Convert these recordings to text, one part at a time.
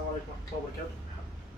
السلام عليكم ورحمة الله وبركاته.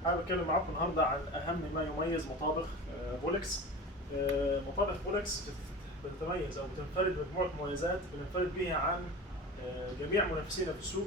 حابب اتكلم معاكم النهارده عن اهم ما يميز مطابخ فولكس. مطابخ فولكس بتتميز او بتنفرد بمجموعة مميزات بننفرد بيها عن جميع منافسينا في السوق.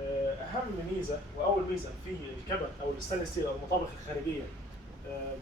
اهم ميزة واول ميزة في الكبت او الستانلس ستيل او المطابخ الخارجية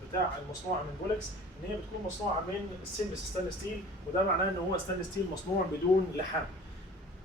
بتاع المصنوعة من فولكس ان هي بتكون مصنوعة من السيمبلس ستانلس ستيل، وده معناه ان هو ستانلس ستيل مصنوع بدون لحام.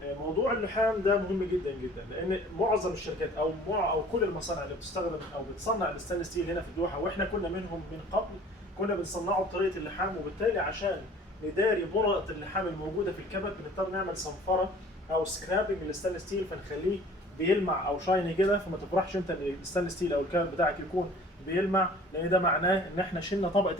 موضوع اللحام ده مهم جدا جدا، لان معظم الشركات او كل المصانع اللي بتستخدم او بتصنع الستانلس ستيل هنا في الدوحه، واحنا كنا منهم من قبل، كنا بنصنعه بطريقه اللحام، وبالتالي عشان نداري بنقط اللحام الموجوده في الكبت بنضطر نعمل صنفره او سكرابنج للستانلس ستيل، فنخليه بيلمع او شايني كده، فما تفرحش انت ان الستانلس ستيل او الكبت بتاعك يكون بيلمع، لان ده معناه ان احنا شلنا طبقه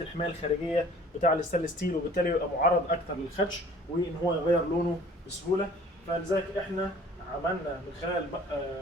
الحمايه الخارجيه بتاع الستانلس ستيل، وبالتالي يبقى معرض اكثر للخدش وان هو يغير لونه بسهوله. فلذلك احنا عملنا من خلال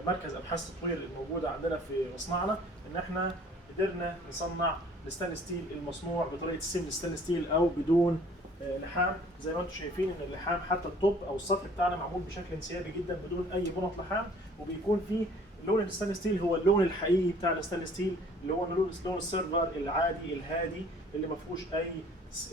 مركز ابحاث التطوير الموجوده عندنا في مصنعنا ان احنا قدرنا نصنع الستانلس ستيل المصنوع بطريقه السيمبل ستانلس ستيل او بدون لحام. زي ما انتم شايفين ان اللحام حتى الطب او السطح بتاعنا معمول بشكل انسيابي جدا بدون اي بنط لحام، وبيكون فيه لون الستانلس ستيل هو اللون الحقيقي بتاع الستانلس ستيل، اللي هو لون السيرفر العادي الهادي اللي ما فيهوش اي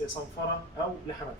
صنفره او لحمات.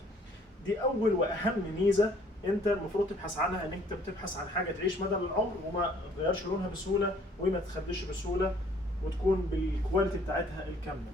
دي اول واهم ميزه انت المفروض تبحث عنها، ان انت بتبحث عن حاجه تعيش مدى العمر وما تغيرش لونها بسهوله وما تخدش بسهوله وتكون بالكواليتي بتاعتها الكامله.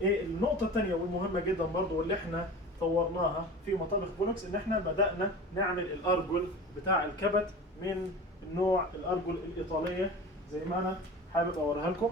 ايه النقطه الثانيه والمهمه جدا برضو واللي احنا طورناها في مطابخ فولكس، ان احنا بدانا نعمل الارجل بتاع الكبت من النوع الارجل الايطاليه، زي ما انا حابب اوريها لكم.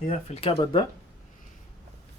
هي في الكبت ده،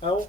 او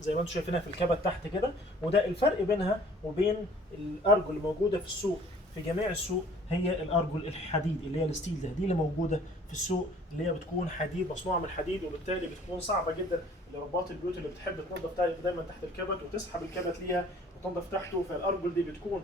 زي ما انتم شايفينها في الكبت تحت كده، وده الفرق بينها وبين الارجل اللي موجوده في السوق في جميع السوق. هي الارجل الحديد اللي هي الستيل ده، دي اللي موجوده في السوق، اللي هي بتكون حديد مصنوعه من الحديد، وبالتالي بتكون صعبه جدا لربات البيوت اللي بتحب تنظف دايما تحت الكبت وتسحب الكبت ليها وتنظف تحته. فالارجل دي بتكون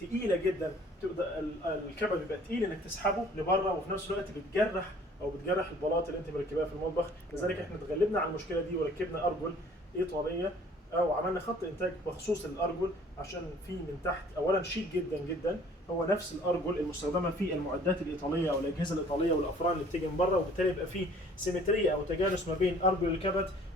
تقيله جدا، تبدا الكبت بيبقى تقيل انك تسحبه لبره، وفي نفس الوقت بتجرح البلاط اللي انت مركباها في المطبخ. لذلك احنا اتغلبنا على المشكله دي وركبنا ارجل ايطاليه، او عملنا خط انتاج مخصوص للارجل عشان في من تحت اولا شيك جدا جدا، هو نفس الارجل المستخدمه في المعدات الايطاليه او الاجهزه الايطاليه والافران اللي بتيجي من بره، وبالتالي يبقى في سيمتريه او تجانس ما بين ارجل الكبت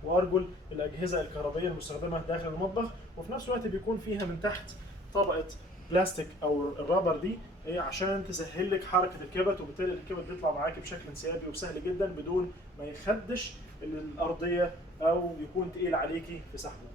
وارجل الاجهزه الكهربائيه المستخدمه داخل المطبخ. وفي نفس الوقت بيكون فيها من تحت طبقه بلاستيك او الرابر دي هي عشان تسهل لك حركه الكبت، وبالتالي الكبت بيطلع معاك بشكل انسيابي وسهل جدا بدون ما يخدش الارضيه او يكون تقيل عليكي في سحبه.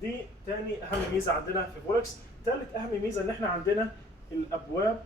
دي تاني اهم ميزه عندنا في فولكس. تالت اهم ميزه ان احنا عندنا الابواب.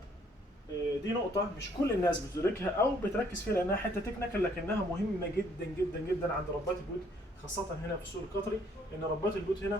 دي نقطه مش كل الناس بتدركها او بتركز فيها لانها حته تكنيكال، لكنها مهمه جدا جدا جدا عند ربات البيوت، خاصه هنا في السوق القطري، ان ربات البيوت هنا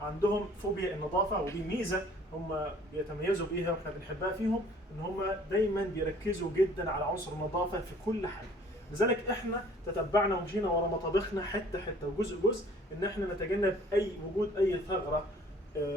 عندهم فوبيا النظافه، ودي ميزه هم بيتميزوا بيها واحنا بنحبها فيهم، ان هم دايما بيركزوا جدا على عنصر النظافه في كل حاجه. لذلك احنا تتبعنا ومشينا ورا مطابخنا حته حته وجزء جزء، ان احنا نتجنب وجود اي ثغره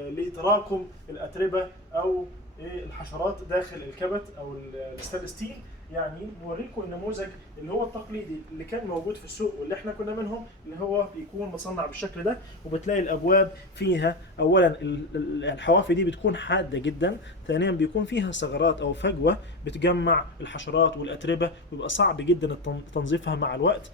لتراكم الاتربه او الحشرات داخل الكبت او الستانلس ستيل. يعني نوريكم النموذج اللي هو التقليدي اللي كان موجود في السوق واللي احنا كنا منهم، اللي هو بيكون مصنع بالشكل ده، وبتلاقي الابواب فيها اولا الحواف دي بتكون حاده جدا، ثانيا بيكون فيها ثغرات او فجوه بتجمع الحشرات والاتربه، بيبقى صعب جدا تنظيفها مع الوقت،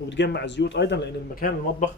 وبتجمع الزيوت ايضا لان المطبخ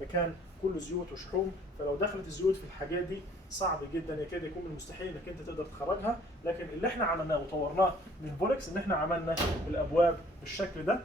مكان كله زيوت وشحوم، فلو دخلت الزيوت في الحاجات دي صعب جدا يكاد يكون من المستحيل انك انت تقدر تخرجها. لكن اللي احنا عملناه وطورناه من فولكس ان احنا عملنا الابواب بالشكل ده،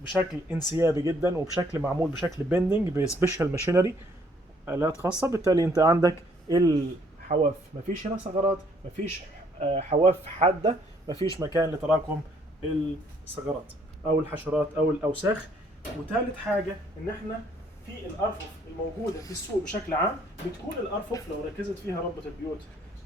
بشكل انسيابي جدا وبشكل معمول بشكل بيندنج بسبيشال ماشينري، الات خاصه. بالتالي انت عندك الحواف مفيش هنا ثغرات، مفيش حواف حاده، مفيش مكان لتراكم الثغرات او الحشرات او الاوساخ. وثالث حاجه ان احنا في الارفف الموجوده في السوق بشكل عام، بتكون الارفف لو ركزت فيها ربة البيوت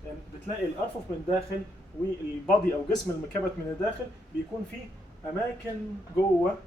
يعني بتلاقي الارفف من داخل والبادي او جسم المكبت من الداخل بيكون فيه اماكن جوه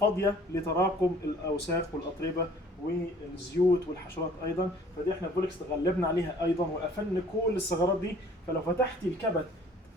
فاضيه لتراكم الاوساخ والاتربه والزيوت والحشرات ايضا. فدي احنا فولكس تغلبنا عليها ايضا وقفلنا كل الثغرات دي. فلو فتحتي الكبت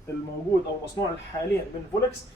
الموجود او مصنوع حاليا من فولكس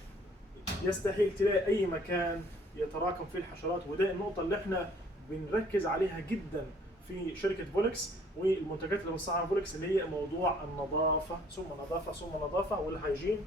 يستحيل تلاقي اي مكان يتراكم فيه الحشرات، وده النقطه اللي احنا بنركز عليها جدا في شركه فولكس والمنتجات اللي بنصنعها فولكس، اللي هي موضوع النظافه ثم نظافه ثم نظافه والهيجين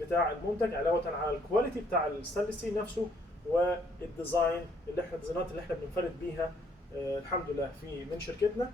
بتاع المنتج، علاوه على الكواليتي بتاع الستانلس ستيل نفسه والديزاين اللي احنا الديزاينات اللي احنا بننفرد بيها الحمد لله من شركتنا.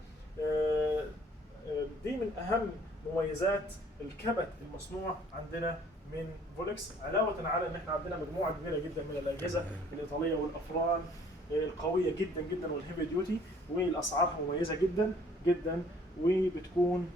دي من اهم مميزات الكبت المصنوع عندنا من فولكس، علاوه على ان احنا عندنا مجموعه كبيره جدا من الاجهزه الايطاليه والافران القويه جدا جدا والهيفي ديوتي، والاسعارها مميزه جدا جدا، وبتكون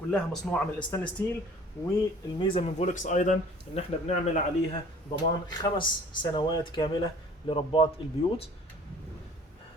كلها مصنوعه من الستانلس ستيل. والميزه من فولكس ايضا ان احنا بنعمل عليها ضمان 5 سنوات كامله لربات البيوت.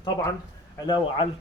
طبعا علاوه على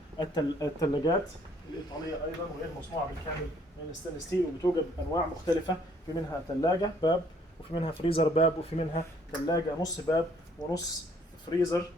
الثلاجات الايطاليه ايضا، وهي مصنوعه بالكامل من الستانلس ستيل، وبتوجد بانواع مختلفه، في منها ثلاجه باب، وفي منها فريزر باب، وفي منها ثلاجه نص باب ونص فريزر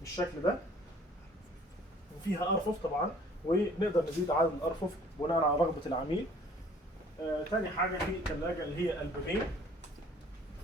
بالشكل ده، وفيها ارفف طبعا، ونقدر نزيد عدد الارفف بناء على رغبه العميل. تاني حاجه في ثلاجه اللي هي البوفين،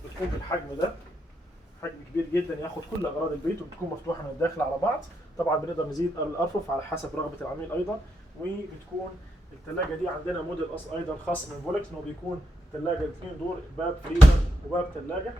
بتكون بالحجم ده، حجم كبير جدا ياخد كل اغراض البيت، وبتكون مفتوحه من الداخل على بعض. طبعا بنقدر نزيد الارفف على حسب رغبه العميل ايضا. وبتكون الثلاجه دي عندنا موديل ايضا خاص من فولكس، انه بيكون ثلاجه 2 دور، باب فريزر وباب ثلاجه.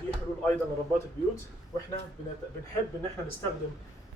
دي حلول ايضا لربات البيوت، واحنا بنحب ان احنا نستخدم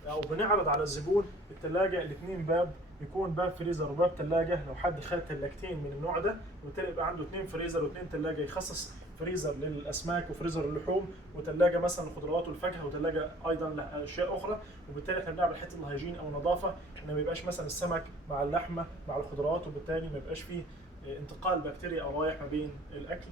او بنعرض على الزبون الثلاجه الاثنين باب، يكون باب فريزر وباب ثلاجه. لو حد خد ثلاجتين من النوع ده، وبالتالي يبقى عنده 2 فريزر و2 ثلاجه، يخصص فريزر للاسماك وفريزر للحوم، وثلاجه مثلا للخضروات والفاكهه، وثلاجه ايضا لاشياء اخرى. وبالتالي احنا بنعمل حته الهيجين او النظافه، ان ما يبقاش مثلا السمك مع اللحمه مع الخضروات، وبالتالي ما يبقاش فيه انتقال بكتيريا او رائح ما بين الاكل.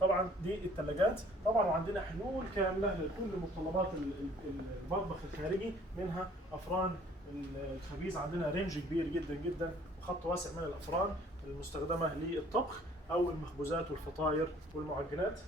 طبعا دي الثلاجات. طبعا وعندنا حلول كامله لكل متطلبات المطبخ الخارجي، منها افران الخبيز. عندنا رينج كبير جدا جدا وخط واسع من الافران المستخدمه للطبخ او المخبوزات والفطاير والمعجنات،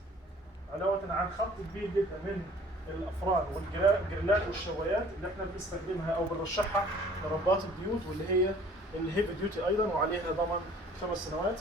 علاوه عن خط كبير جدا من الافران والجريلات والشوايات اللي احنا بنستخدمها او بنرشحها لربات البيوت، واللي هي الهيفي ديوتي ايضا، وعليها ضمان 5 سنوات.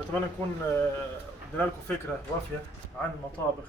نتمنى نكون ادينا لكم فكره وافيه عن مطابخ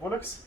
فولكس،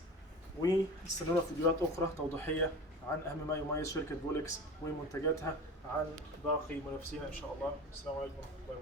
واستنونا في فيديوهات اخرى توضيحيه عن اهم ما يميز شركه فولكس ومنتجاتها عن باقي منافسينا ان شاء الله. السلام عليكم ورحمه الله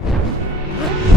وبركاته.